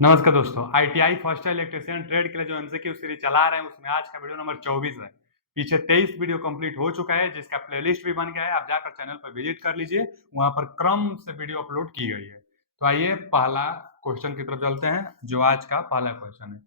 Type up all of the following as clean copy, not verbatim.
नमस्कार दोस्तों, ITI first year electrician trade के लिए जो एमसीक्यू सीरीज चला रहे हैं उसमें आज का वीडियो नंबर 24 है। पीछे 23 वीडियो कंप्लीट हो चुका है जिसका प्लेलिस्ट भी बन गया है। आप जाकर चैनल पर विजिट कर लीजिए, वहां पर क्रम से वीडियो अपलोड की गई है। तो आइए पहला क्वेश्चन की तरफ चलते हैं। जो आज का पहला क्वेश्चन है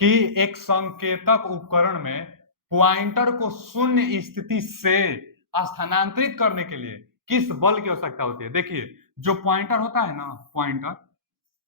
कि एक संकेतक उपकरण में पॉइंटर को शून्य स्थिति से स्थानांतरित करने के लिए किस बल की आवश्यकता होती है। देखिए, जो पॉइंटर होता है ना, पॉइंटर,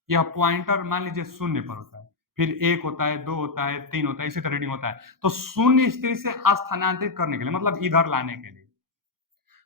यह पॉइंटर मान लीजिए शून्य पर होता है, फिर एक होता है, दो होता है, तीन होता है, इसी तरह रीडिंग होता है। तो शून्य स्थिति से स्थानांतरित करने के लिए, मतलब इधर लाने के लिए,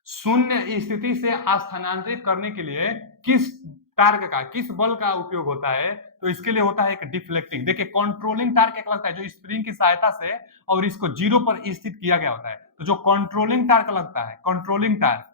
शून्य स्थिति से स्थानांतरित करने के लिए किस टार्क का, किस बल का उपयोग होता है। तो इसके लिए होता है एक डिफ्लेक्टिंग। देखिए, कंट्रोलिंग टार्क एक लगता है जो स्प्रिंग की सहायता से और इसको जीरो पर स्थित किया गया होता है। तो जो कंट्रोलिंग टार्क लगता है, कंट्रोलिंग टार्क,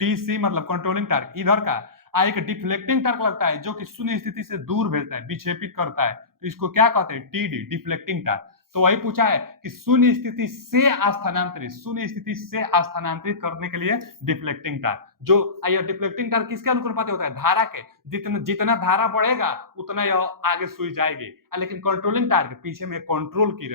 टीसी मतलब कंट्रोलिंग टार्क इधर का, एक डिफ्लेक्टिंग टार्क लगता है जो कि शून्य स्थिति से दूर भेजता है, विक्षेपित करता है। तो इसको क्या कहते हैं? TD, deflecting torque. तो वही पूछा है कि शून्य स्थिति से स्थानांतरित, शून्य स्थिति से स्थानांतरित करने के लिए डिफ्लेक्टिंग टार्क। जो यह डिफ्लेक्टिंग टार्क किसके अनुपाती होता है? धारा के। जितना जितना धारा बढ़ेगा उतना यह आगे सुई जाएगी, लेकिन कंट्रोलिंग टार्क पीछे में कंट्रोल की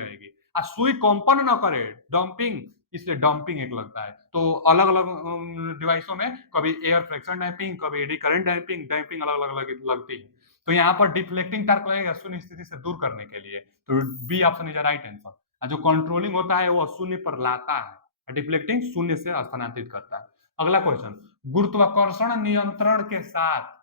रहेगी। सुई कंपन न करे, डंपिंग, इसलिए डंपिंग एक लगता है। तो अलग अलग डिवाइसों में कभी एयर फ्रैक्शन डैम्पिंग, कभी एडी करंट डैम्पिंग, डैम्पिंग अलग अलग लगती है। तो यहाँ पर डिफ्लेक्टिंग टार्क लगेगा शून्य स्थिति से दूर करने के लिए। तो B option is right answer. जो कंट्रोलिंग होता है वो शून्य पर लाता है, डिफ्लेक्टिंग शून्य से स्थानांतरित करता है। अगला क्वेश्चन, गुरुत्वाकर्षण नियंत्रण के साथ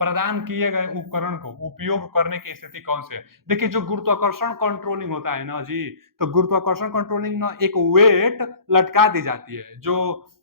प्रदान किए गए उपकरण को उपयोग करने की स्थिति कौन सी है। देखिए, जो गुरुत्वाकर्षण कंट्रोलिंग होता है ना जी, तो गुरुत्वाकर्षण कंट्रोलिंग ना एक वेट लटका दी जाती है। जो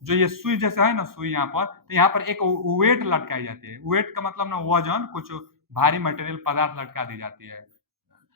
जो ये सुई जैसा है ना, सुई यहाँ पर, तो यहाँ पर एक वेट लटकाई जाती है। वेट का मतलब ना वजन, कुछ भारी मटेरियल पदार्थ लटका दी जाती है।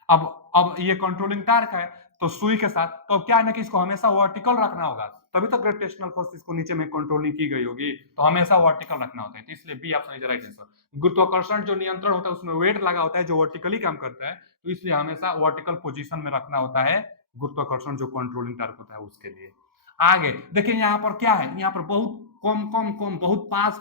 अब ये कंट्रोलिंग टार्क है तो सुई के साथ, तो अब क्या है ना कि इसको हमेशा वर्टिकल रखना होगा, तभी तो ग्रेविटेशनल फोर्स इसको नीचे में कंट्रोलिंग की गई होगी। तो हमेशा वर्टिकल रखना होता है, तो इसलिए B option is right answer. गुरुत्वाकर्षण जो नियंत्रण होता है उसमें वेट लगा होता है जो वर्टिकली काम करता है, तो इसलिए हमेशा वर्टिकल पोजीशन में रखना होता है गुरुत्वाकर्षण जो कंट्रोलिंग टार्क होता है उसके लिए। आगे देखिए, यहाँ पर क्या है, यहाँ पर बहुत कम कम कम, बहुत पास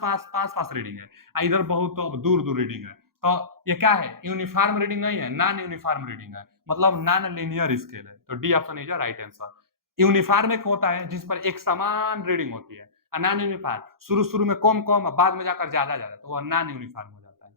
पास पास पास रीडिंग है, इधर बहुत दूर दूर रीडिंग है। तो ये क्या है? यूनिफॉर्म रीडिंग नहीं है, नॉन यूनिफॉर्म रीडिंग है, मतलब नॉन लीनियर स्केल है। तो D option is right answer. Uniform एक होता है जिस पर एक समान रीडिंग होती है, नॉन यूनिफॉर्म शुरू शुरू में कम कम, बाद में जाकर ज्यादा ज्यादा, तो वह नॉन यूनिफॉर्म हो जाता है।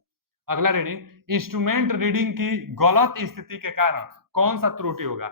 अगला रीडिंग, इंस्ट्रूमेंट रीडिंग की गलत स्थिति के कारण कौन सा त्रुटि होगा।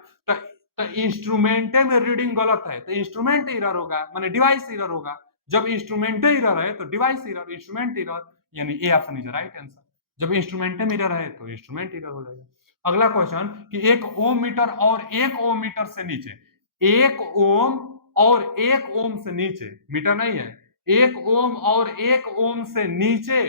तो इंस्ट्रूमेंट में रीडिंग गलत है तो इंस्ट्रूमेंट एरर होगा, माने डिवाइस एरर होगा। जब इंस्ट्रूमेंट एरर है तो डिवाइस एरर, इंस्ट्रूमेंट एरर, यानी A option is right answer. जब इंस्ट्रूमेंट एरर है तो इंस्ट्रूमेंट एरर हो जाएगा। अगला क्वेश्चन कि एक ओम मीटर और एक ओम मीटर से नीचे, एक ओम और एक ओम से नीचे, मीटर नहीं है, एक ओम और एक ओम से नीचे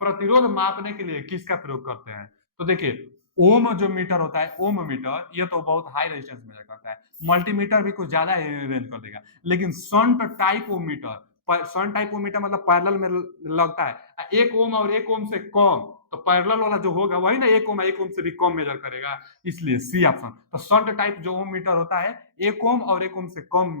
प्रतिरोध मापने के लिए किसका प्रयोग करते हैं। तो देखिए, ओम जो मीटर होता है, ओम मीटर, ये तो बहुत हाई रेजिस्टेंस मेजर करता है। मल्टीमीटर भी कुछ ज्यादा रेंज कर देगा, लेकिन शंट टाइप ओम मीटर, शंट टाइप ओम मीटर मतलब पैरेलल में लगता है, एक ओम और एक ओम से कम, तो पैरेलल वाला जो होगा वही ना एक ओम से भी कम मेजर करेगा, इसलिए सी ऑप्शन। तो शंट टाइप जो ओम मीटर होता है एक ओम और एक ओम से कम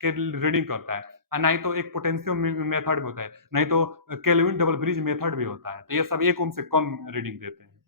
के रीडिंग करता है। नहीं तो एक पोटेंशियो मेथड भी होता है, नहीं तो केल्विन डबल ब्रिज मेथड भी होता है। तो ये सब एक ओम से कम रीडिंग देते हैं।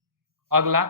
अगला,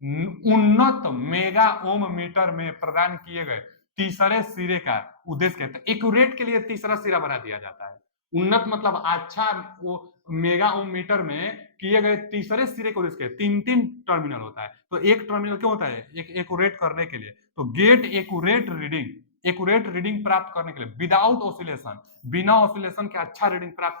उन्नत मेगा ओम मीटर में प्रदान किए गए तीसरे सिरे का उद्देश्य क्या है। एक्यूरेट के लिए तीसरा सिरा बना दिया जाता है। उन्नत मतलब अच्छा, वो मेगा ओम मीटर में किए गए तीसरे सिरे को उद्देश्य, तीन तीन टर्मिनल होता है, तो एक टर्मिनल क्यों होता है? एक एक्यूरेट करने के लिए। तो get accurate reading, accurate reading प्राप्त करने के लिए विदाउट ऑसिलेशन, बिना ऑसिलेशन के अच्छा रीडिंग प्राप्त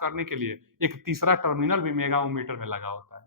करने के लिए एक तीसरा टर्मिनल भी मेगा ओम मीटर में लगा होता है।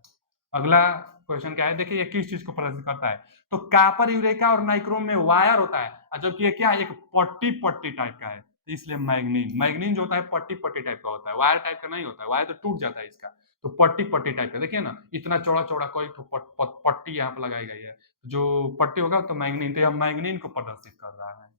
अगला क्वेश्चन क्या है, देखिए ये किस चीज को प्रदर्शित करता है। तो कापर, यूरेका और नाइक्रोम में वायर होता है, जबकि ये क्या है, एक पट्टी पट्टी टाइप का है, तो इसलिए मैग्नीन, मैग्नीन जो होता है पट्टी पट्टी टाइप का होता है, वायर टाइप का नहीं होता है, वायर तो टूट जाता है इसका। तो पट्टी पट्टी टाइप का, देखिए ना इतना चौड़ा चौड़ा कोई पट्टी यहाँ पर लगाई गई है, जो पट्टी होगा तो मैग्नीन, तो यह मैग्नीन को प्रदर्शित कर रहा है।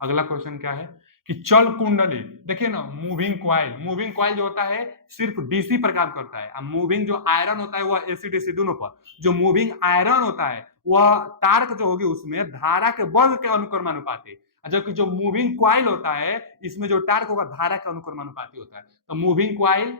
अगला क्वेश्चन क्या है कि चल कुंडली, देखिए ना मूविंग क्वाइल, मूविंग क्वाइल जो होता है सिर्फ डीसी पर काम करता है। अब मूविंग जो आयरन होता है वह एसी डीसी दोनों पर, जो मूविंग आयरन होता है वह टार्क जो होगी उसमें धारा के बल के अनुक्रमानुपाती, जबकि जो मूविंग क्वाइल होता है इसमें जो टार्क होगा धारा के अनुक्रमानुपाती होता है। तो मूविंग क्वाइल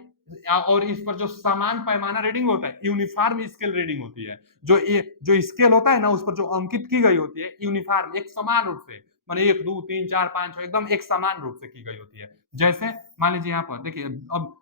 और इस पर जो समान पैमाना रीडिंग होता है यूनिफॉर्म स्केल रीडिंग होती है। जो स्केल होता है ना उस पर जो अंकित की गई होती है यूनिफॉर्म एक समान रूप से, माने 1 2 3 4 5 6 एकदम एक समान रूप से की गई होती है। जैसे मान लीजिए यहाँ पर देखिए अब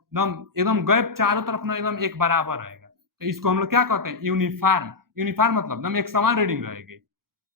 एकदम गैप चारों तरफ ना एकदम एक बराबर रहेगा, तो इसको हम लोग क्या कहते हैं यूनिफॉर्म। यूनिफॉर्म मतलब एकदम एक समान रीडिंग रहेगी,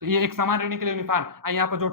तो ये एक समान रीडिंग के लिए यूनिफॉर्म। यहाँ पर जो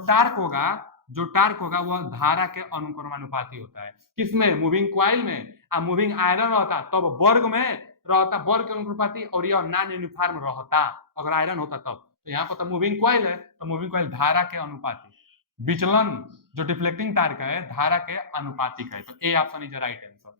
टार्क होगा वह धारा के अनुक्रमानुपाती होता है। किसमें? मूविंग कॉइल में। मूविंग आयरन रहता तब वर्ग में रहता, वर्ग के अनुपाती, और यह नॉन यूनिफॉर्म रहता अगर आयरन होता तब। तो यहाँ पर तो मूविंग कॉइल है, तो मूविंग कॉइल धारा के अनुपाती। विचलन जो डिफ्लेक्टिंग टार्क है धारा के अनुपातिक है, तो A option is right answer.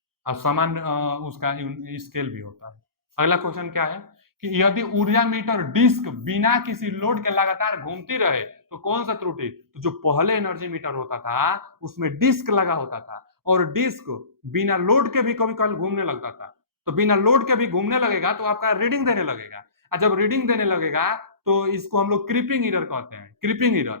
और समान उसका स्केल भी होता है। अगला क्वेश्चन क्या है कि यदि ऊर्जा मीटर डिस्क बिना किसी लोड के लगातार घूमती रहे तो कौन सा त्रुटि? तो जो पहले एनर्जी मीटर होता था उसमें डिस्क लगा होता था, और डिस्क बिना लोड के भी कभी कभी घूमने लगता था। तो बिना लोड के भी घूमने लगेगा तो आपका रीडिंग देने लगेगा, और जब रीडिंग देने लगेगा तो इसको हम लोग क्रीपिंग एरर कहते हैं। क्रीपिंग एरर,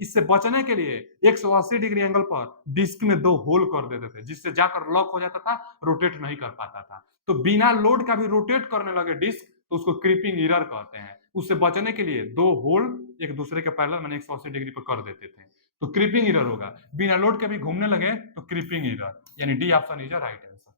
इससे बचने के लिए 180 डिग्री एंगल पर डिस्क में 2 होल कर देते थे, जिससे जाकर लॉक हो जाता था, रोटेट नहीं कर पाता था। तो बिना लोड का भी रोटेट करने लगे डिस्क, तो उसको क्रीपिंग एरर कहते हैं। उससे बचने के लिए 2 होल एक दूसरे के पैरेलल माने 180 डिग्री पर कर देते थे, तो क्रीपिंग एरर होगा। बिना लोड के भी घूमने लगे तो क्रीपिंग एरर, यानी D option is right answer.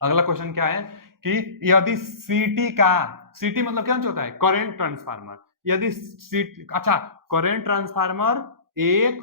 अगला क्वेश्चन क्या है कि यदि सीटी मतलब क्या होता है? Current transformer. यदि सीटी, अच्छा, करंट ट्रांसफार्मर एक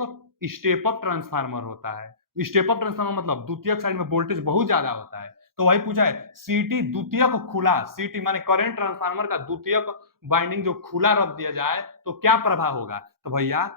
स्टेप अप ट्रांसफार्मर होता है। स्टेप अप ट्रांसफार्मर मतलब द्वितीयक साइड में वोल्टेज बहुत ज्यादा होता है, तो वही पूछा है सीटी द्वितीयक खुला, सीटी माने करंट ट्रांसफार्मर का द्वितीयक बाइंडिंग जो खुला रख दिया जाए तो क्या प्रभाव होगा? तो भैया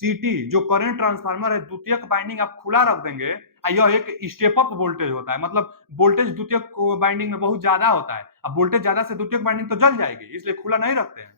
सीटी जो करंट ट्रांसफार्मर है द्वितीयक बाइंडिंग आप खुला रख देंगे, यह एक स्टेप अप वोल्टेज होता है, मतलब वोल्टेज द्वितीयक बाइंडिंग में बहुत ज्यादा होता है। अब वोल्टेज ज्यादा से द्वितीयक बाइंडिंग तो जल जाएगी, इसलिए खुला नहीं रखते हैं,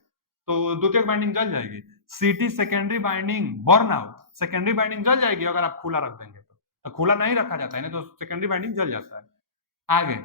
तो द्वितीयक बाइंडिंग जल जाएगी। सीटी secondary binding burn out, secondary binding जल जाएगी अगर आप खुला रख देंगे तो खुला नहीं रखा जाता है, नहीं तो सेकेंडरी बाइंडिंग जल जाता है। आगे,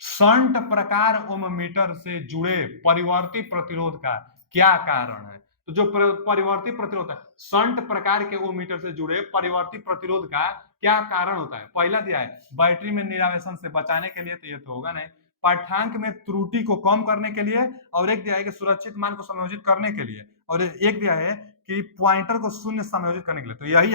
शंट प्रकार ओम मीटर से जुड़े परिवर्ती प्रतिरोध का क्या कारण है? तो जो परिवर्ती प्रतिरोध है, शंट प्रकार के ओम मीटर से जुड़े परिवर्ती प्रतिरोध का क्या कारण होता है? पहला दिया है बैटरी में निरावेशन से बचाने के लिए, तो ये तो होगा नहीं। पाठ्यांक में त्रुटि को कम करने के लिए, और एक दिया है कि सुरक्षित मान को समायोजित करने के लिए, और एक दिया है कि पॉइंटर को शून्य समायोजित करने के लिए। तो यही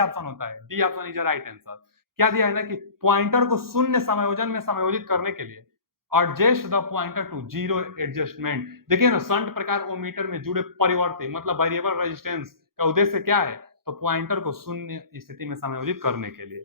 ऑप्शन होता है, D option is right answer. क्या दिया है ना कि पॉइंटर को शून्य समायोजन में समायोजित करने के लिए, adjust the pointer to zero adjustment. देखिए ना, शंट प्रकार ओमीटर में जुड़े परिवर्ती मतलब वेरिएबल रेजिस्टेंस का उद्देश्य क्या है? तो पॉइंटर को शून्य स्थिति में समायोजित करने के लिए।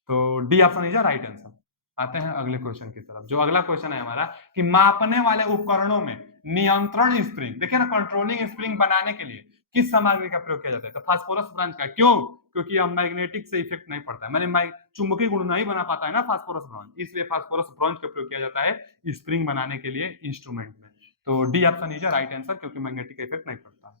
तो D option is right answer. आते हैं अगले क्वेश्चन की तरफ। जो अगला क्वेश्चन है हमारा कि मापने वाले उपकरणों में नियंत्रण स्प्रिंग, देखिए ना, कंट्रोलिंग स्प्रिंग बनाने के लिए किस सामग्री का प्रयोग किया जाता है? तो फास्फोरस ब्रांच का। क्यों? क्योंकि यह मैग्नेटिक से इफेक्ट नहीं पड़ता है, मैंने चुंबकीय गुण नहीं बना पाता है ना फास्फोरस ब्रांच, इसलिए फास्फोरस ब्रांच का प्रयोग किया जाता है स्प्रिंग बनाने के लिए इंस्ट्रूमेंट में। तो D option is right answer, क्योंकि मैग्नेटिक इफेक्ट नहीं पड़ता है।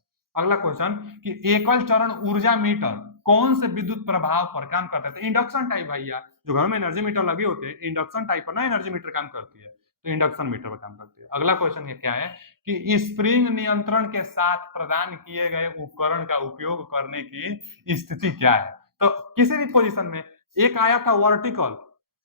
अगला क्वेश्चन कि एकल चरण ऊर्जा मीटर कौन से विद्युत प्रभाव पर काम करता है? तो इंडक्शन टाइप भैया, जो घर में एनर्जी मीटर लगे होते हैं इंडक्शन टाइप पर ना एनर्जी मीटर काम करती है, तो इंडक्शन मीटर पर काम करती है। अगला क्वेश्चन क्या है कि स्प्रिंग नियंत्रण के साथ प्रदान किए गए उपकरण का उपयोग करने की स्थिति क्या है? तो किसी भी पोजीशन में एक आया था वर्टिकल,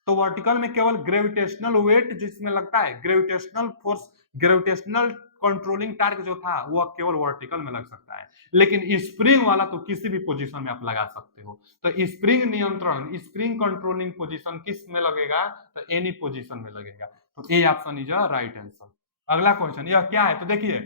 तो वर्टिकल में केवल ग्रेविटेशनल वेट जिसमें लगता है, gravitational force, gravitational controlling torque जो था वो केवल वर्टिकल में लग सकता है, लेकिन स्प्रिंग वाला तो किसी भी पोजीशन में आप लगा सकते हो। तो स्प्रिंग नियंत्रण, स्प्रिंग कंट्रोलिंग पोजीशन किस में लगेगा? तो एनी पोजीशन में लगेगा। तो A option is right answer. अगला क्वेश्चन यह क्या है? तो देखिए,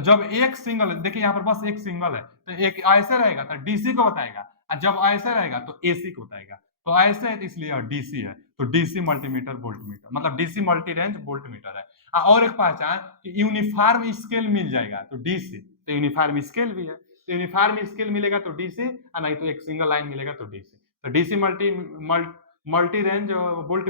जब एक सिंगल, देखिए यहाँ पर बस एक सिंगल है, तो एक ऐसे रहेगा तो डीसी को बताएगा, और जब ऐसे रहेगा तो एसी को बताएगा। तो ऐसे है तो इसलिए डीसी है, तो डीसी मल्टीमीटर वोल्ट मीटर, मतलब DC multi range volt meter है। और एक पहचान कि यूनिफॉर्म स्केल मिल जाएगा तो डीसी, तो यूनिफॉर्म स्केल भी है, तो यूनिफॉर्म स्केल मिलेगा तो डीसी, और नहीं तो एक सिंगल लाइन मिलेगा तो डीसी। तो DC multi range volt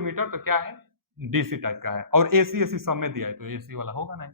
meter तो क्या है? डीसी टाइप का है, और एसी एसी सब में दिया है तो एसी वाला होगा नहीं,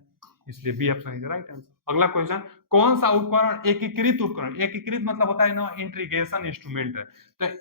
इसलिए B option is right answer. अगला क्वेश्चन, कौन सा उपकरण एकीकृत उपकरण, एकीकृत मतलब होता है ना इंटीग्रेशन इंस्ट्रूमेंट है। तो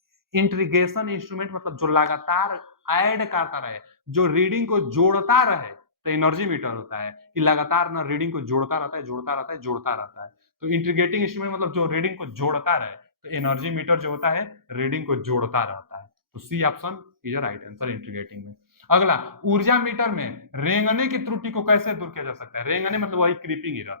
इंटीग्रेशन इंस्ट्रूमेंट मतलब जो लगातार ऐड करता रहे, जो रीडिंग को जोड़ता रहे, तो एनर्जी मीटर होता है कि लगातार ना रीडिंग को जोड़ता रहता है, जोड़ता रहता है, जोड़ता रहता है। तो इंटीग्रेटिंग इंस्ट्रूमेंट मतलब जो रीडिंग को जोड़ता रहे, तो एनर्जी मीटर जो होता है रीडिंग को जोड़ता रहता है। तो C option is right answer integrating में। अगला, ऊर्जा मीटर में रेंगने की त्रुटि को कैसे दूर किया जा सकता है? रेंगने मतलब वही क्रीपिंग एरर,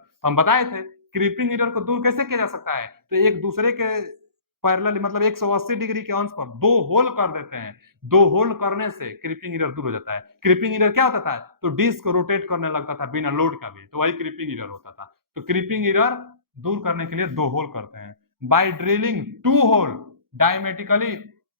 हम बताए थे क्रीपिंग एरर को दूर कैसे किया जा सकता है? तो एक दूसरे के पैरेलल मतलब 180 डिग्री के अंश पर दो होल कर देते हैं, दो होल करने से क्रीपिंग एरर दूर हो जाता है। क्रीपिंग एरर क्या होता था? तो डिस्क रोटेट करने लगता था बिना लोड का भी, तो वही क्रीपिंग एरर होता था। तो क्रीपिंग एरर दूर करने के लिए दो होल करते हैं by drilling two hole diametrically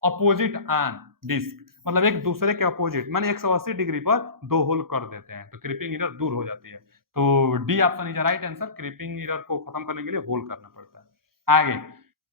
opposite on disc, मतलब एक दूसरे के अपोजिट माने 180 डिग्री पर दो होल कर देते हैं, तो क्रीपिंग एरर दूर हो जाती है। तो D option is right answer, creeping error को खत्म करने के लिए होल करना पड़ता है। आगे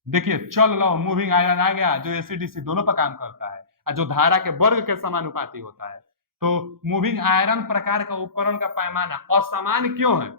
देखिए, चल लो मूविंग आयरन आ गया जो एसीडीसी दोनों पर काम करता है और जो धारा के वर्ग के समानुपाती होता है। तो मूविंग आयरन प्रकार का उपकरण का पैमाना असमान क्यों है?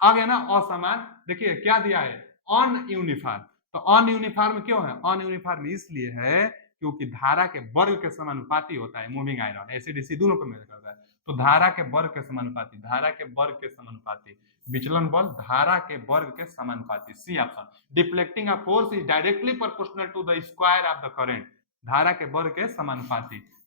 आ गया ना असमान। देखिए क्या दिया है, अनयूनिफॉर्म। तो अनयूनिफॉर्म क्यों है? अनयूनिफॉर्म इसलिए है क्योंकि धारा के वर्ग के समानुपाती होता है मूविंग आयरन, एसिडिसी दोनों पर मेजर करता है। तो धारा के वर्ग के समानुपाती, धारा के वर्ग के समानुपाती, विचलन बल धारा के वर्ग के समानुपाती, C option. Deflecting a force is directly proportional to the square of the current, धारा के वर्ग के समानुपाती।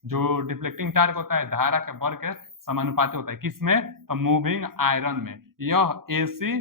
जो डिफ्लेक्टिंग टार्क होता है धारा के वर्ग के समानुपाती होता है, किसमें? तो मूविंग आयरन में। यह एसी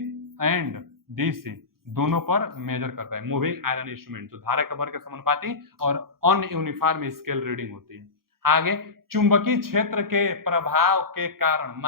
एंड डीसी दोनों पर मेजर करता है मूविंग आयरन इंस्ट्रूमेंट, जो धारा के वर्ग के समानुपाती और अनयूनिफॉर्म स्केल रीडिंग होती है। आगे, चुंबकीय क्षेत्र के प्रभाव के कारण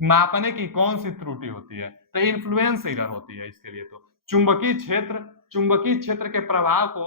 मापने की कौन सी त्रुटि होती है? तो इन्फ्लुएंस एरर होती है इसके लिए। तो चुंबकीय क्षेत्र के प्रभाव को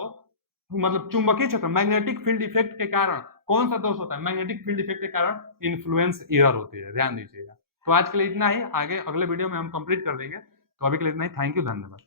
मतलब चुंबकीय क्षेत्र मैग्नेटिक फील्ड इफेक्ट के कारण कौन सा दोष होता है? मैग्नेटिक फील्ड इफेक्ट के कारण इन्फ्लुएंस एरर होती है, ध्यान दीजिएगा। तो आज के लिए इतना ही, आगे अगले वीडियो में हम कंप्लीट कर देंगे। तो अभी के लिए इतना ही, थैंक यू, धन्यवाद।